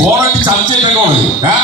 कौन है चलचे पे कौन है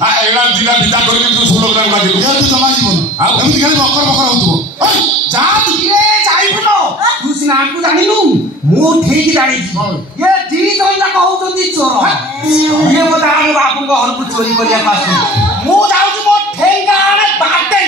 हां एला दिला बिदा करके तू सुनो ग्राम का दिलु तू जमा जीवन एमती खाली बकर बकर होतबो ओय जा तू ये जाइबनो तू सिना को जानिनु मो ठीक जानि ये दी तंजा कहउतंदी चोर ये बता हम बापू को हर को चोरी करिया पास मो जाउ मो ठेंगा ने बाटे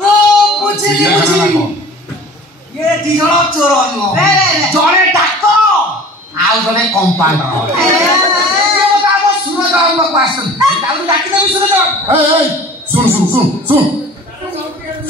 तो पूछी ये दी जण चोर नो जणे डाक्टर आउ जने कंपाउंडर ये बता हम सूरज बाबू को आसन ताऊ डाकी देबी सूरज ए सुन सुन सुन सुन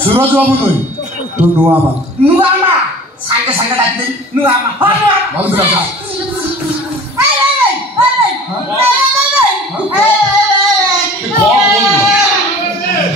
सूरज बाबू नई तो नुआमा सांगे सांगे डाकी दे नुआमा हां नुआमा बोल जा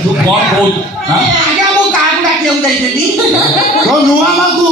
तू कौन बोल हां आगे मो कान डाकी हम दई देली तो नुआमा को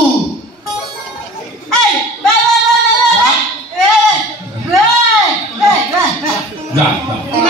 जा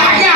आज्ञा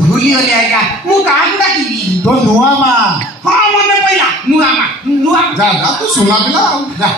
भूली होली आज्ञा मु कान डाकी तो नुआमा हां मने पहिला नुआमा जा जा तू सुना बिला जा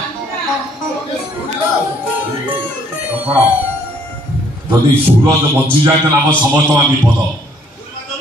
যদি सूरज बची जाए तो आम समस्त विपद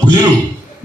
बुझलु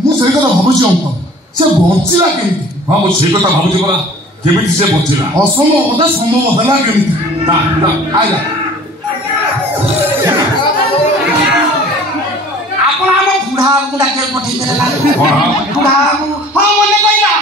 मुझे कथा भावुची अंकल से बंचिला केमिति हाँ मुझे कथा भावुची परा केमिति से बचिला असंभव कथा संभव होला केमिति ना ना आइला आपण हम बुढ़ा बुढ़ा के पठी देला बुढ़ा हां मने पहिला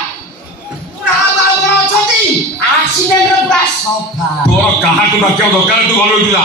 बुढ़ा बाबू अछती एक्सीडेंट रे पूरा सफा तोर कहा को डाक्या दरकार तू गलो दिला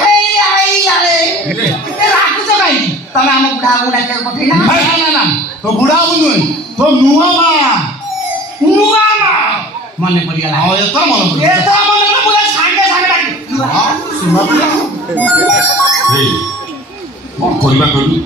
हे आई आले ए राखु छ भाई तमे हम बुढ़ा बुढ़ा के पठी ना ना ना तो बुढ़ा बुनुई तो नुआमा मने परिया हां ये तो मन ये तो मन पूरा सांगे सांगे डाकी सुना बिला ए मो कोइबा करू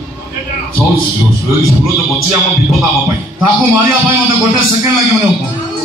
सूरज बची आम विपद आम पाई ताको मारिया पाई मते गोटे सेकेंड लागि मने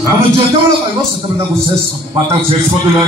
हम जेतेबेले पाइबो सेतेबेले ताको शेष माता शेष कर दिला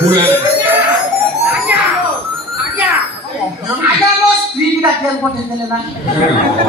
पूरे आगे मो स्त्री भी डाके पठी देले ना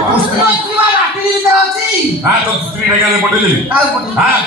मो स्त्री वाला राती दे अछि हां तो स्त्री डाके पठी देली आ पठी हां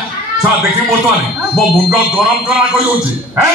सा देखि मोटवानी मो मुंड गरम करा कहि होची हैं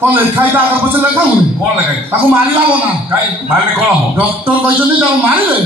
कौन खाइता आगर पछे लेखा हुनी कौन लगाई ताको मारिला बना काई मारले कोन हो डॉक्टर कहछन जे मारिले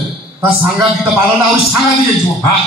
ता सांगा की बालडा और सांगा दिए जो हां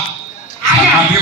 आगे आगे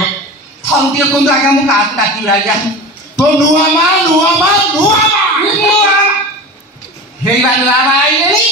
थंती कोन आगे मु का डाकी आज्ञा तो नुआमा हे बाला आइलेनी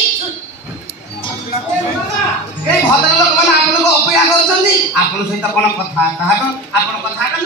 ए भद्र लोक माने आपन को अपेक्षा करछन्ती आपन सहित कोन कथा कहा आपन कथा कर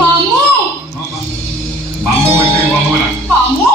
मामू मामू बेटे बाबू ना मामू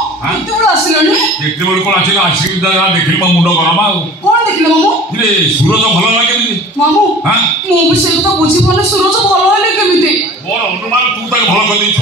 तू बड़ा असलनी देखते बड़ कोन आछिला आशीर्वाद दा देखिल मा मुंड गरम आ कौन देखले मामू इले सूरज भलो लागे नि मामू हां मो विषय तो बुझी पने सूरज भलो हेले केमिते मोर अनुमान तू तक भलो कर दैछ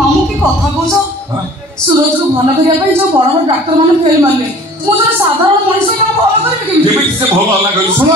मामू की कथा कहछ हां सूरज को भलो करिया पई जो बड़ बड़ डॉक्टर माने फेल मारले मो जो साधारण मनुष्य को भलो करबे केमिते केमिति से भलो लागे सुनो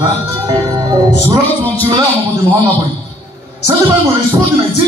हां सूरज बंचिला हम पति महंगा पड़ी सेति भाई मो निष्पत्ति नै छी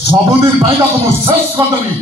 सब दिन पाइदा को शेष कर देबी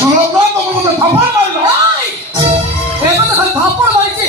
सूरज ना तो मुझे थप्पड़ मारिला ए तो खाली थप्पड़ मारिछि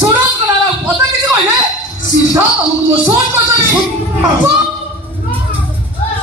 सूरज को ना पता किछि कहले सीधा तुमको मो शॉट कर देबी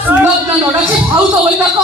सूरज ना नडाछि भाउ तो बोली तक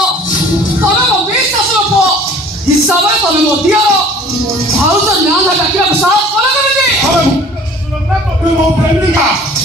तमे मो विश्वास रखो हिसाब है तमे मो दिया भाउ तो न्याय ना डाकिया साथ कोन करबी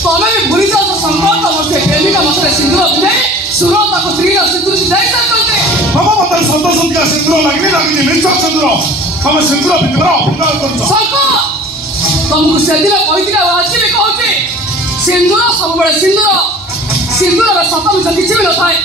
तमे भी भूली जाओ संपर्क मते प्रेमिका मते सिंदूर दे सूरज तक स्त्री सिंदूर दे सकते बाबा मते संतोष के सिंदूर लागली निश्चय सिंदूर हम सिंदूर भितर अपना करछ संको तुमको सेदिन कहिदिला आज भी कहते सिंदूर सब बड़े सिंदूर रे सत मिछ किछि भी न थाए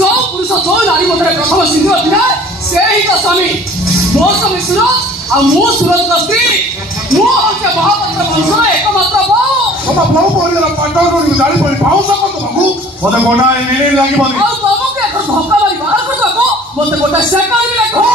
जो पुरुष जो नारी मते प्रथम सिंदूर बिना से ही तो स्वामी मो स्वामी सूरज आ मो सूरज का स्त्री मो के महापत्र वंश एकमात्र बहु बाबा बहु बोलला पाटा को जाली पड़ी पाऊ सको तो बाबू मते गोडा इने लागि बनी आ बाबू के धक्का मारी बाहर कर दो मते गोटा सेका भी लागो ओ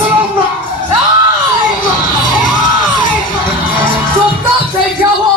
सलाम चुपचाप से क्या हो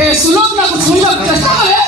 ए सूरज ना को छुईबा चेष्टा करे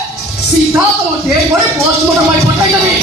सीधा तो दे बड़े पोस्टमार्टम मारी पटाई देबी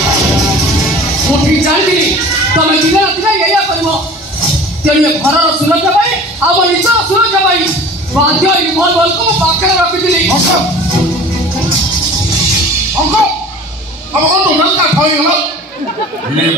मोठी जानली तमे दिना रात यही करबो तेणु घर सुरक्षा आम निजर सुरक्षा बाध्य रिभल्वर को पाखे रखी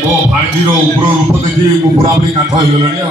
मो भाणीर उग्र रूप देखी मुझे पूरा पूरी काठ हो गलानी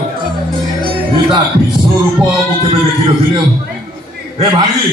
विश्व रूप मुझे देखी नी भाणी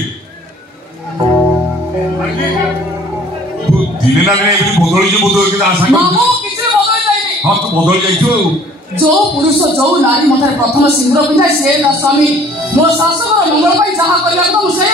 तू दिने ना दिन बदल आशा हाँ तू बदल जा जो पुरुष जो नारी मथार प्रथम सिंदूर पिंधाए से ना स्वामी मो शाशुर मंगल जहाँ करने मुझे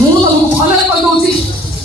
तुमको भले कहीदे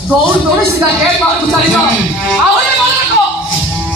दौड़ दौड़ी सीधा गेट बाहर को चली जाओ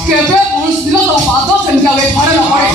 केवे कौन दिन तुम पाद सेमती घरे न पड़े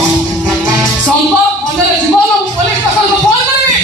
संपर्क भले जीवन पुलिस स्टेशन को फोन करी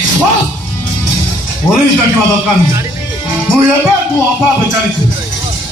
पुलिस डाकवा दरकार मुझे तू अभाव चली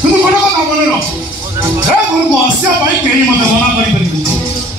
तुम गोटे कथा मन रख घर को आसिया कहीं मत मना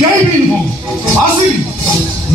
कहीं भी नुह आसि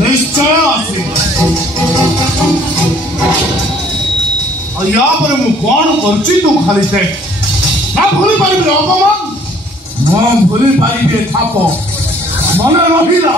निश्चय आसि या पर मु कौन करछि तू खाली से ना भूली पारि अपमान म भूली पारि थाप मन रहिला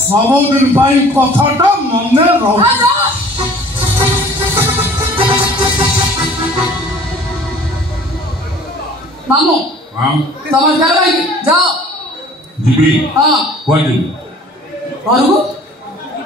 सब दिन पाई कथाटा मन रह मामू तुम घर भाई जाओ जीबी हां कोन जीबी घर को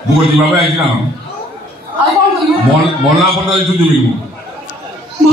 बुको जीबा बे आइना आ कौन करियो मोला पटल तू जीबी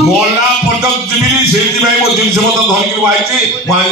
मोला पटल जीबी से जीबाई मो जिनस मत धर के आइछि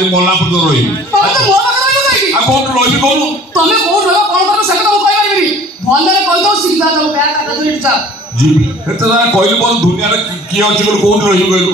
मोला पटल रही तो मोला करियो आ कोन रही कोन तमे कोन रहो कोन करो से तो कहि परबी भंडारे कहि दो सीधा तो बैग काटा तो इटा जीबी एत जना कहली बोल दुनिया रे की अछि कोन रही गइलु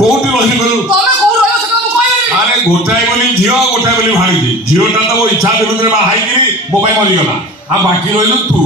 कोन रही गइलु तमे कोन रहो से तो कहि परबी अरे गोटाई बोली झियो गोटाई बोली भाणी झियोटा तो इच्छा विरुद्ध रे बाहाई कि मो भाई मरि गला आ बाकी रहिलु तू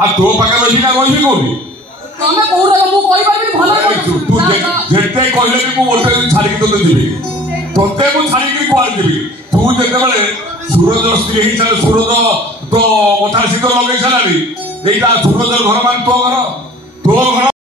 आ तो पाके रही ना रही कोनी तमे कोन रहो मु कहि परबी भले तू जेते कहले कि मु गोटे छाड़ी के तो देबी तोते मु छाड़ी के कोआ देबी तू जेते बेले सूरज स्त्री ही चले सूरज तो मोठार सिंदूर लगे छलानी एटा सूरज घर मान तो घर